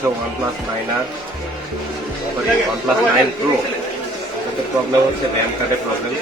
হচ্ছে OnePlus 9R, sorry OnePlus 9 Pro। এটাতে problem হচ্ছে র্যাম কার্ডের প্রবলেম,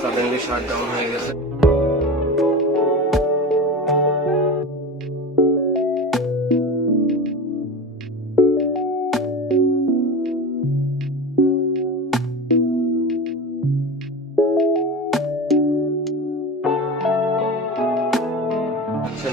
সাডেনলি শাট ডাউন হয়ে গেছে।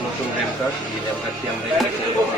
নতুন র্যাম কার্ড, এই র্যাম কার্ডটি আমরা এখানে চেঞ্জ করবো।